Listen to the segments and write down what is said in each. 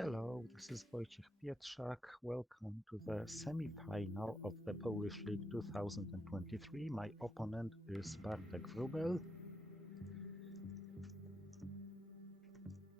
Hello, this is Wojciech Pietrzak. Welcome to the semi-final of the Polish League 2023. My opponent is Bartek Wróbel.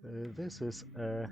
This is a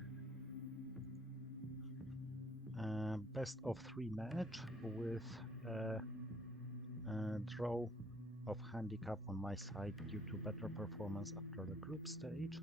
best of three match with a draw of handicap on my side due to better performance after the group stage.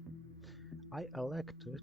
I elected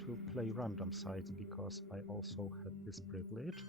to play random sides because I also had this privilege,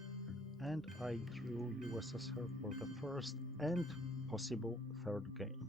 and I drew USSR for the first and possible third game.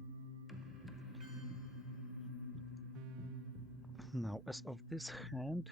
Now, as of this hand,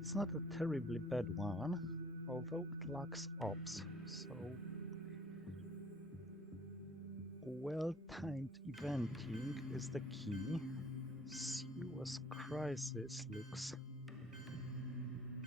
it's not a terribly bad one, although it lacks ops, so well-timed eventing is the key. Suez Crisis looks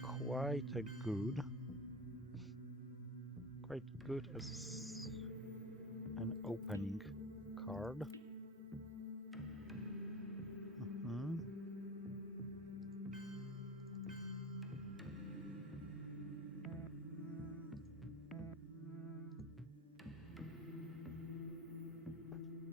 quite good as an opening card.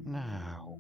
Now,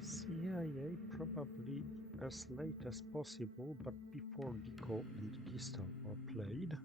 CIA probably as late as possible, but before Diko and Gistal are played.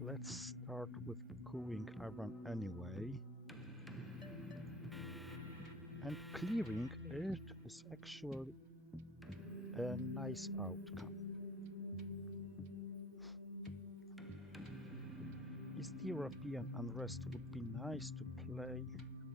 Let's start with cooling iron anyway. And clearing it is actually a nice outcome. East European unrest would be nice to play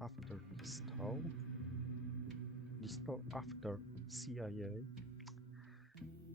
after Gistal after CIA.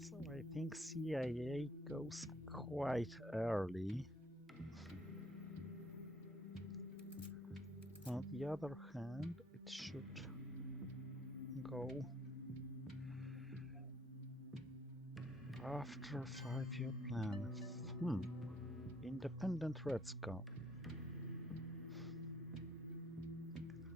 So I think CIA goes quite early. On the other hand, it should go after 5-year plan. Independent Reds go.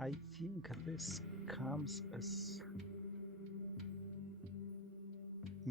I think this comes as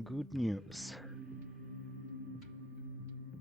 good news,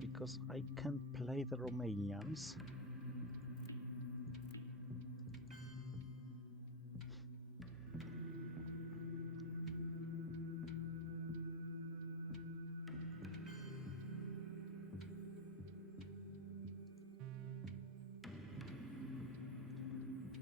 because I can play the Romanians.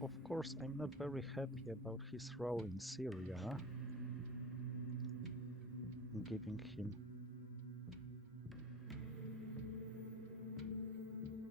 Of course, I'm not very happy about his role in Syria, giving him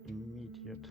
immediate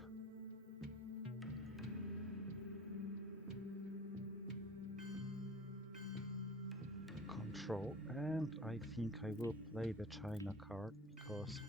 control, and I think I will play the China card because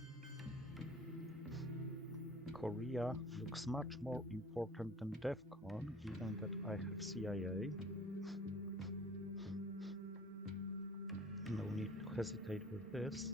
Korea looks much more important than DEFCON, given that I have CIA. No need to hesitate with this.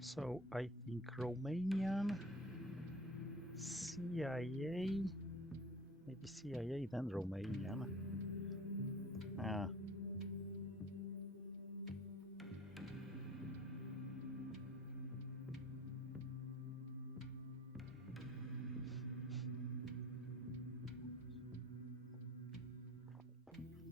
So I think Romanian, CIA, maybe CIA then Romanian.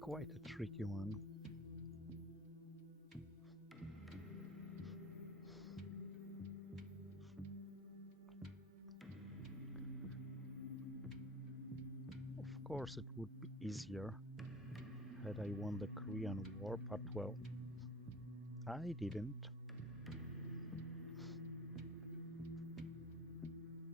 Quite a tricky one. Of course, it would be easier had I won the Korean War, but well, I didn't.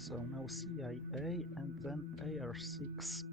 So now CIA and then AR6,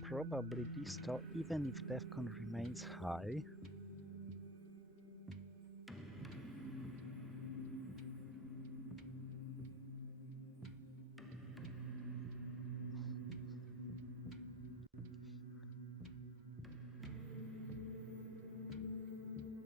probably distal, even if DEFCON remains high.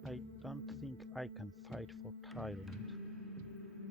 I don't think I can fight for Thailand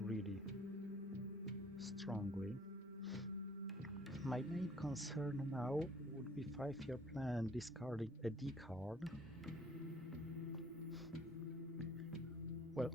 really strongly. My main concern now would be 5-year plan discarding a D card. Well,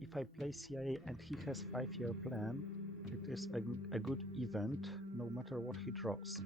if I play CIA and he has 5-year plan, it is a good event no matter what he draws.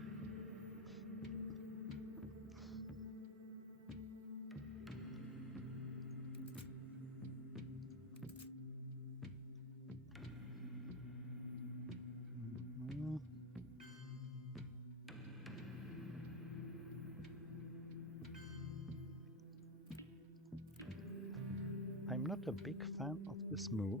I'm not a big fan of this move,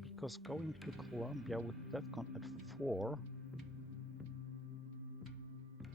because going to Colombia with DEFCON at 4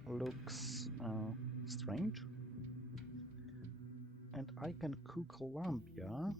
looks strange. And I can coup Colombia,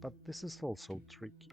but this is also tricky.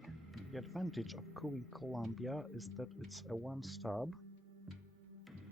The advantage of coupping Colombia is that it's a one-stab,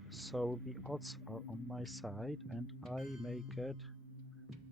so the odds are on my side and I may get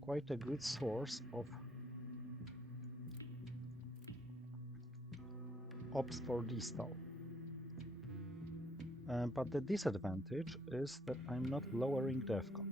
quite a good source of ops for distal. But the disadvantage is that I'm not lowering DEFCON.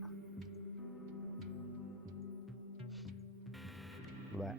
Blech.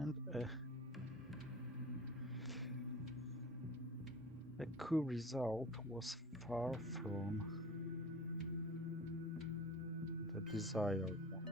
And the coup result was far from the desired one.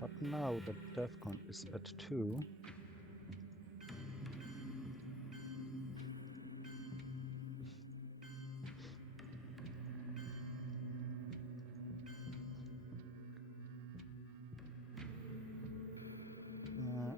But now that DEFCON is at 2,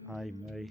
I may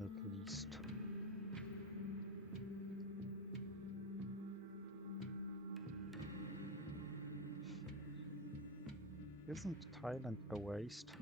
at least Isn't Thailand a waste?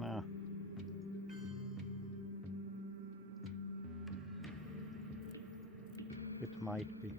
Nah. It might be.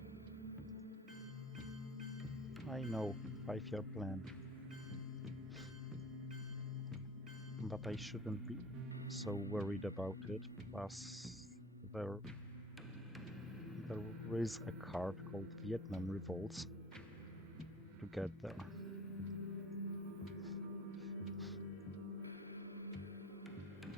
I know, 5-year plan. But I shouldn't be so worried about it, plus there is a card called Vietnam Revolts to get there.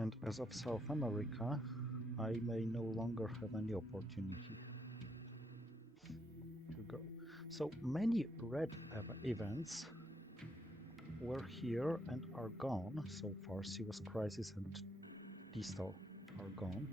And as of South America, I may no longer have any opportunity to go. So many red events were here and are gone so far. Suez Crisis and Distal are gone.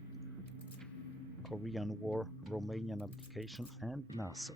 Korean War, Romanian abdication, and NASA.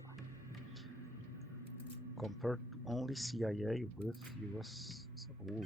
Compared to only CIA with US. Ooh,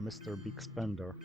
Mr. Big Spender.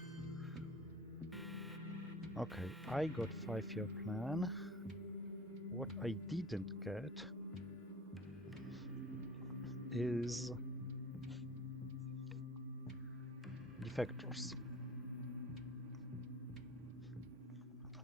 Okay, I got 5-year plan. What I didn't get is defectors.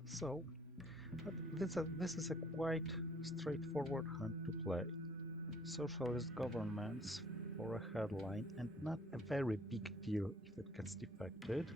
So, this is a quite straightforward hand to play. Socialist governments for a headline and not a very big deal if it gets defected.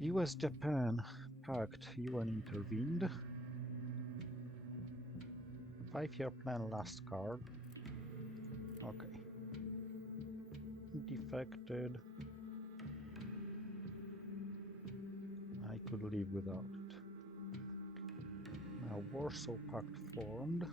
US-Japan pact, UN intervened. 5-year plan last card. Okay. Defected. I could live without it. Now Warsaw Pact formed.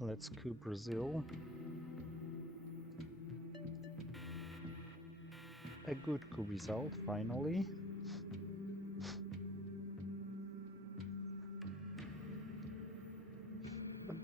Let's coup Brazil. A good coup result, finally.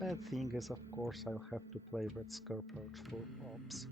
bad thing is, of course, I'll have to play Red Scare Pouch for ops.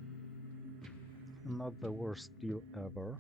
Not the worst deal ever.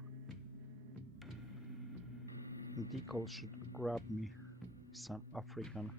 Deagle should grab me some African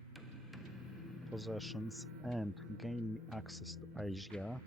possessions and gain me access to Asia.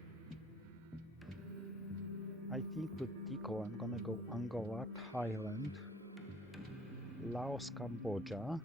I think with Deagle I'm gonna go Angola, Thailand, Laos, Cambodia,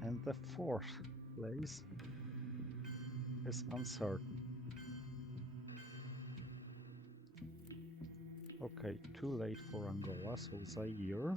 and the fourth place is uncertain. Okay, too late for Angola, so Zaire,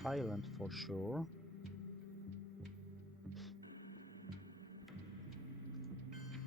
Thailand for sure,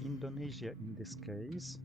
Indonesia in this case,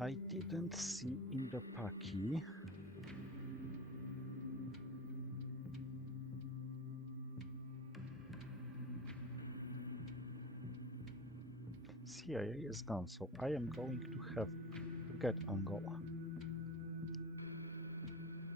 I didn't see Indo-Paki. CIA is gone, so I am going to have to get Angola.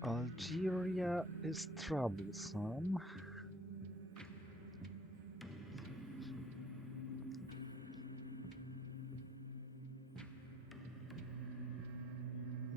Algeria is troublesome.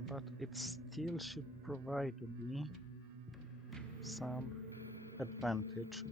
But it still should provide me some advantage.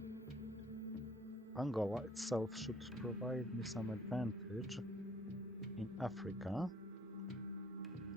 Angola itself should provide me some advantage in Africa,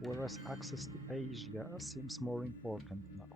whereas access to Asia seems more important now.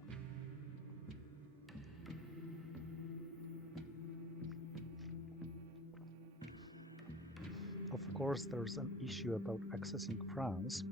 Of course, there's an issue about accessing France.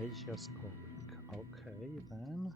Asia's going. Okay, then.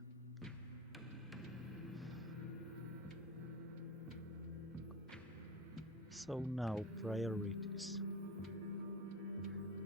So now, priorities.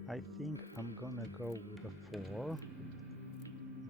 I think I'm gonna go with a 4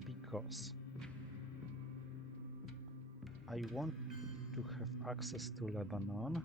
because I want to have access to Lebanon.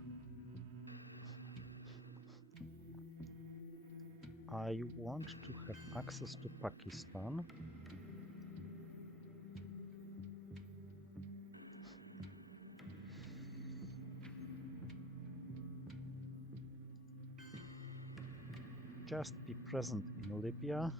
I want to have access to Pakistan. Just be present in Libya.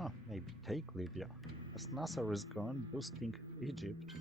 Oh, maybe take Libya. As Nasser is gone, boosting Egypt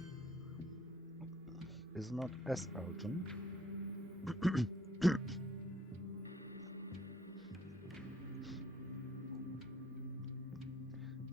is not as urgent.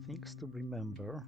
Things to remember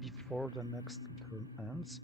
before the next turn ends.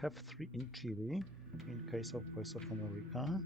Have 3 in Chile, in case of Voice of America.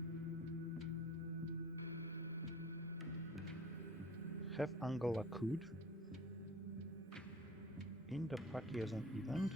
Have Angola could. Indo-Paki as an event.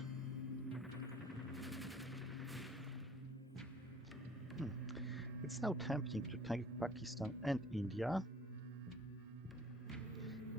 It's now tempting to take Pakistan and India,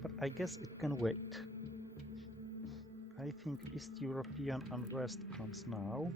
but I guess it can wait. I think East European unrest comes now.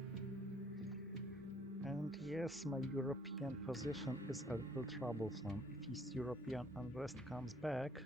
And yes, my European position is a little troublesome. If East European unrest comes back,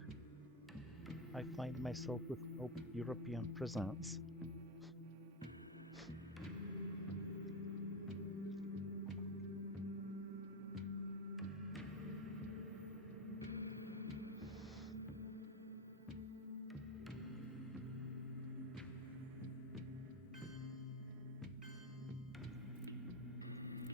I find myself with no European presence.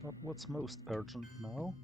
But what's most urgent now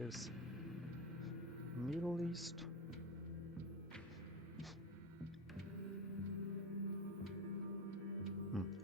is Middle East,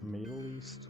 Middle East,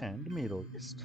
and Middle East.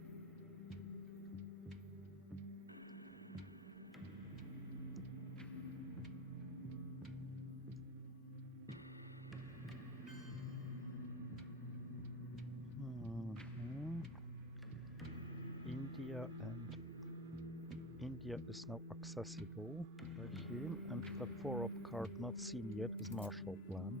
India is now accessible by him, and the 4-op card not seen yet is Marshall Plan.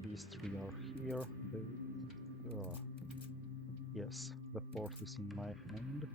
These three are here. Yes, the fourth is in my hand.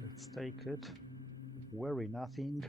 Let's take it. Worry nothing.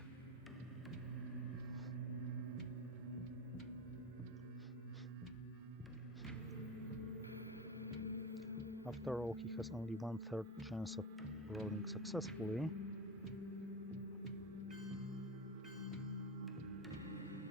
After all, he has only 1/3 chance of rolling successfully.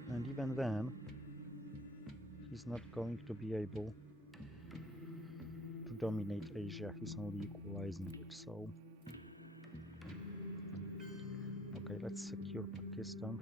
And even then, he's not going to be able to dominate Asia, he's only equalizing it, so... Okay, let's secure Pakistan.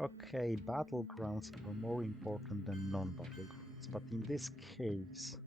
Okay, battlegrounds are more important than non-battlegrounds, but in this case,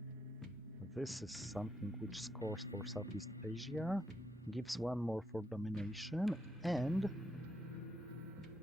this is something which scores for Southeast Asia, gives one more for domination, and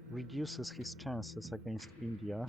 reduces his chances against India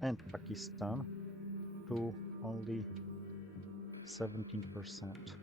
and Pakistan to only 17%.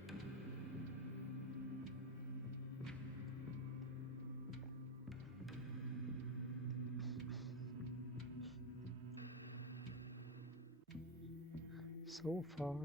So far,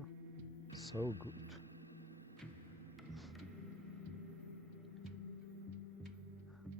so good.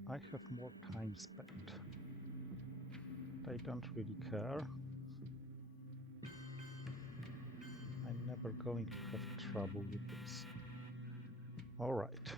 I have more time spent. I don't really care. I'm never going to have trouble with this. Alright.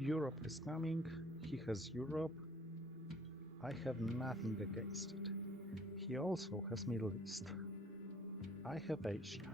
Europe is coming. He has Europe. I have nothing against it. He also has Middle East. I have Asia.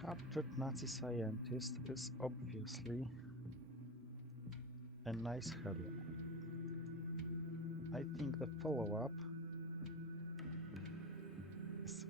Captured Nazi scientist is obviously a nice headline. I think the follow-up is...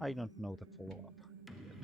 I don't know the follow-up yet.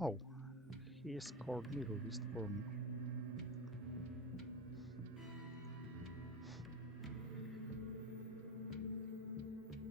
Oh, he scored Middle East for me.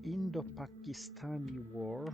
Indo-Pakistani War,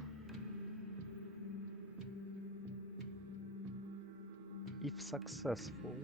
if successful,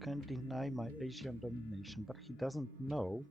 can deny my Asian domination, but he doesn't know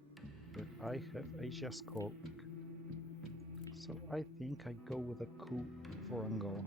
that I have Asia scoring. So I think I go with a coup for Angola.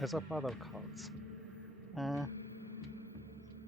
As of other cards,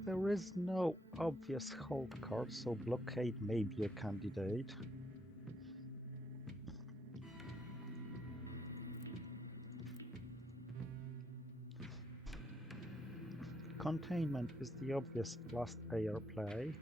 there is no obvious hold card, so blockade may be a candidate. Containment is the obvious last payer play.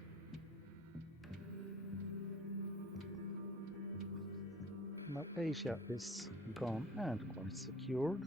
Now Asia is gone and quite secured.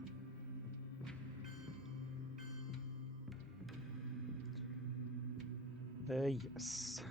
Yes.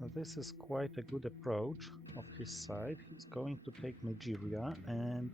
Now this is quite a good approach of his side. He's going to take Nigeria, and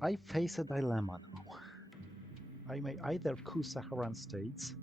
I face a dilemma now. I may either coup Saharan states,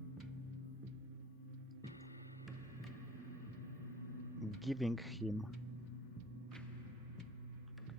giving him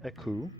a coup,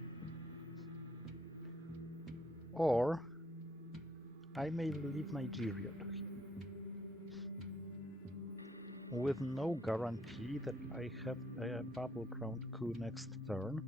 or I may leave Nigeria to him, with no guarantee that I have a battleground coup next turn,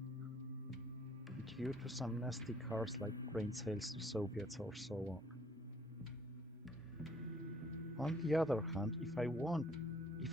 due to some nasty cards like grain sales to Soviets or so on. On the other hand, if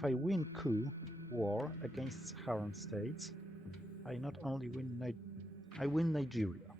I win coup war against Saharan states, I not only win I win Nigeria.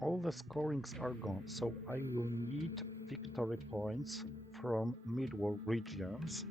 All the scorings are gone, so I will need victory points from mid-war regions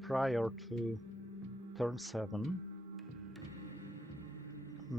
prior to turn 7,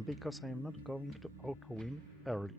because I am not going to auto-win earlier.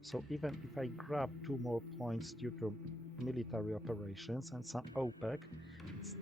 So even if I grab 2 more points due to military operations and some OPEC, it's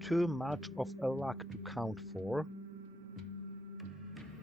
too much of a luck to count for.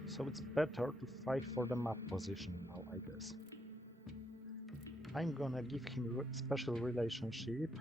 So it's better to fight for the map position now, I guess. I'm gonna give him a special relationship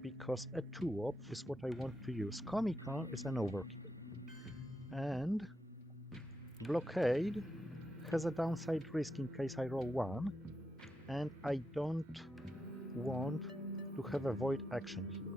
because a 2-op is what I want to use. Comical is an overkill. And blockade has a downside risk in case I roll 1, and I don't want to have a void action here.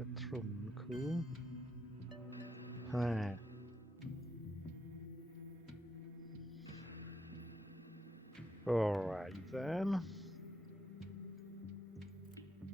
A Truman coup. Alright then.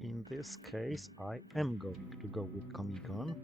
In this case, I am going to go with Comic-Con.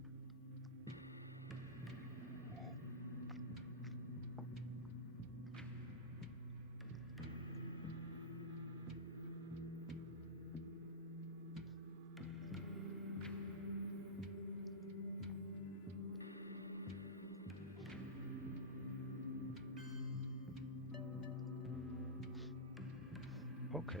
Okay.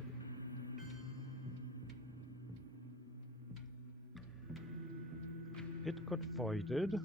It got voided.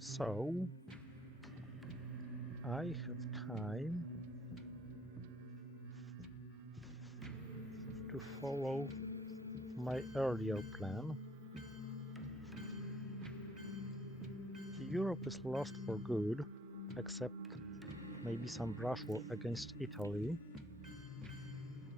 So I have time to follow my earlier plan. Europe is lost for good, except maybe some brush war against Italy,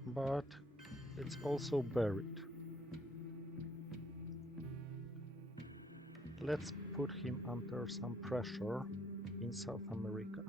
but it's also buried. Let's put him under some pressure in South America.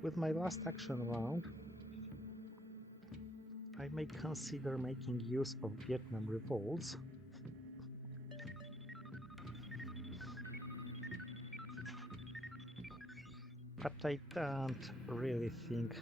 With my last action round, I may consider making use of Vietnam revolts. But I don't really think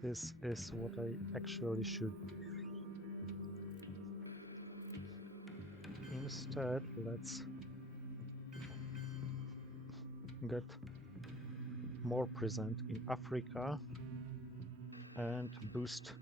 this is what I actually should do. Instead, let's get more present in Africa and boost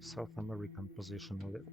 South American position a little.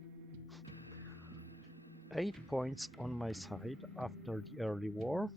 8 points on my side after the early war,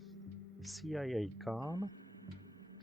CIA gone,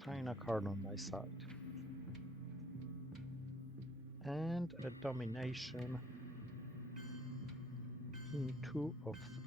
China card on my side, and a domination in 2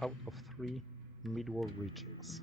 out of 3 mid-war regions,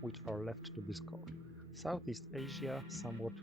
which are left to be scored. Southeast Asia somewhat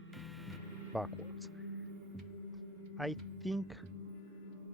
backwards. I think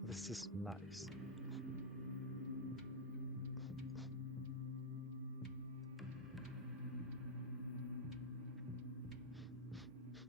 this is nice.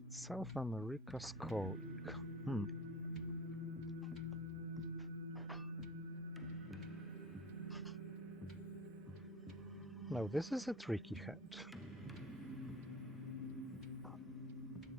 South America scoring. Now this is a tricky hand.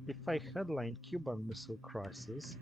If I headline Cuban Missile Crisis,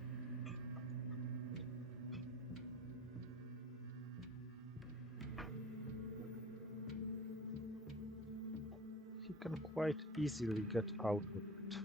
he can quite easily get out of it.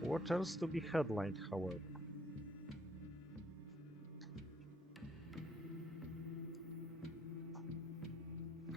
What else to be headlined, however?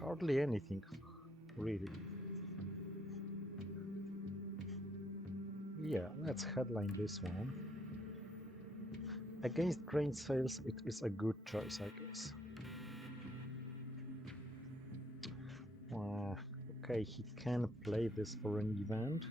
Hardly anything, really. Yeah, let's headline this one. Against grain sales, it is a good choice, I guess. Okay, he can play this for an event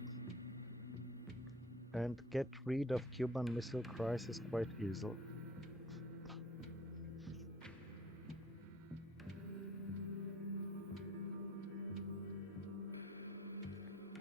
and get rid of Cuban Missile Crisis quite easily.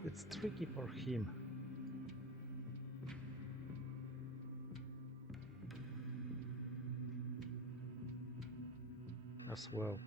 It's tricky for him as well.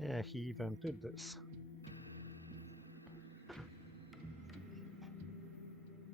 Yeah, he even did this.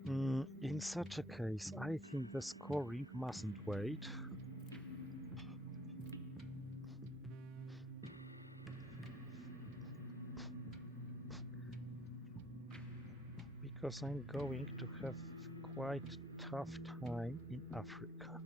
In such a case, I think the scoring mustn't wait. Because I'm going to have quite tough time in Africa.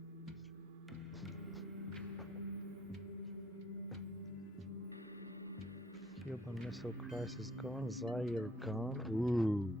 Cuban Missile Crisis gone, Zaire gone. Ooh.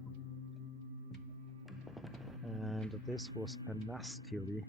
And this was a nastily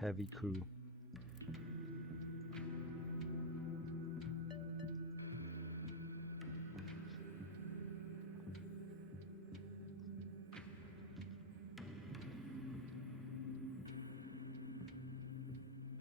heavy coup.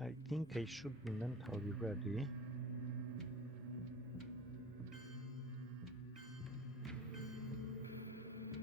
I think I should be mentally ready.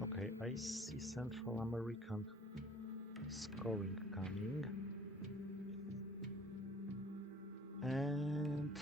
Okay, I see Central American scoring coming. And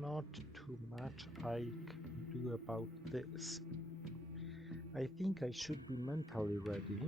not too much I can do about this. I think I should be mentally ready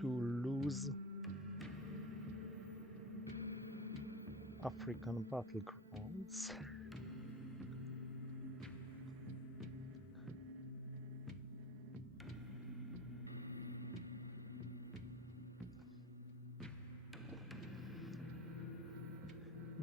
to lose African battlegrounds.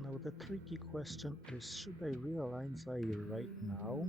Now the tricky question is, should I realign Zaire right now?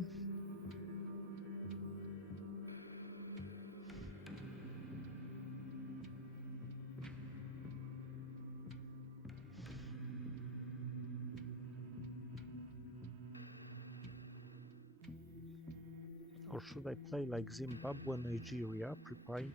Or should I play like Zimbabwe, Nigeria, preparing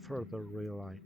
further realignment?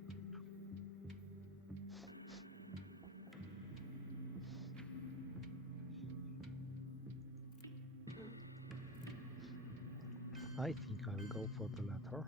I think I'll go for the latter.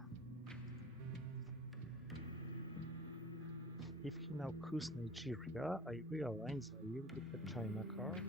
If he now coups Nigeria, I realign Zaire with the China card.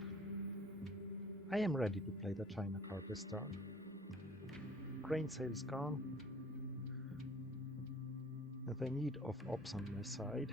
I am ready to play the China card this turn. Grain sales gone. The need of ops on my side.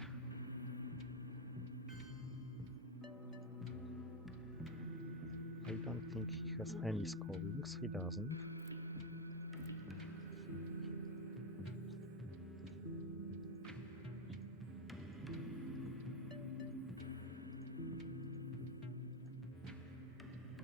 I don't think he has any scorings, he doesn't.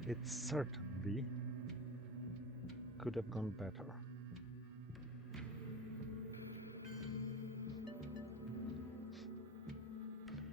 It certainly could have gone better.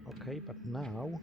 Okay, but now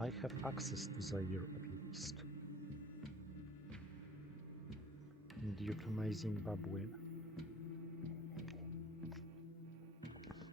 I have access to Zaire at least, due to my Zimbabwean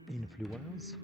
influence.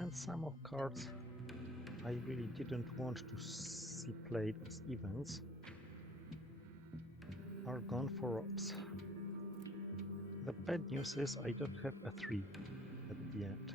And some of cards I really didn't want to see played as events are gone for ops. The bad news is I don't have a 3 at the end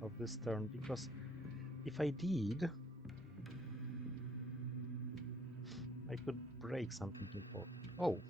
of this turn, because if I did, I could break something important. Oh!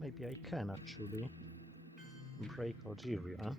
Maybe I can actually break Algeria.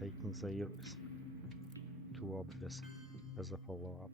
Taking Zaire is too obvious as a follow-up.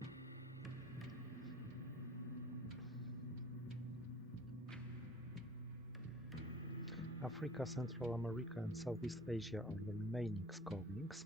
Africa, Central America and Southeast Asia are the remaining scorings.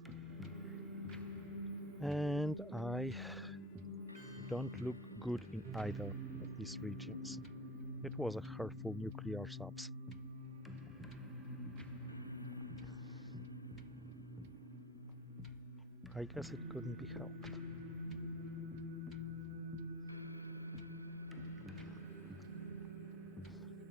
And I don't look good in either of these regions. It was a hurtful nuclear subs. I guess it couldn't be helped.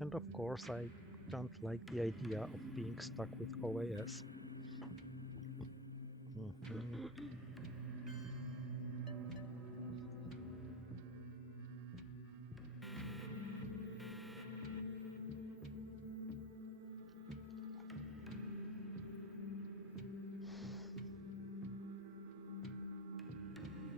And of course, I don't like the idea of being stuck with OAS.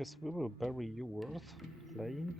Is We Will Bury You worth playing?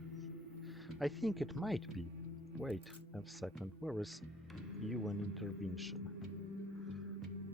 I think it might be. Wait a second, where is UN intervention?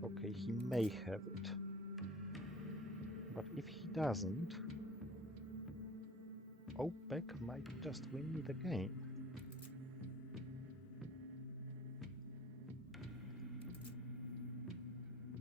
Okay, he may have it. But if he doesn't, OPEC might just win me the game.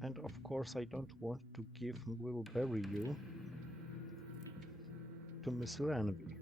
And of course I don't want to give Will Bury You to Miss Envy.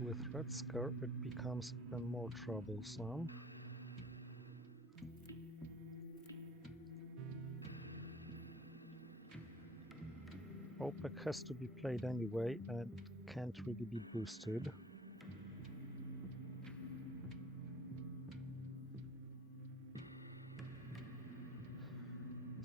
With Red Scare it becomes even more troublesome. OPEC has to be played anyway and can't really be boosted.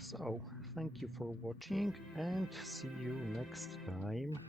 So, thank you for watching and see you next time.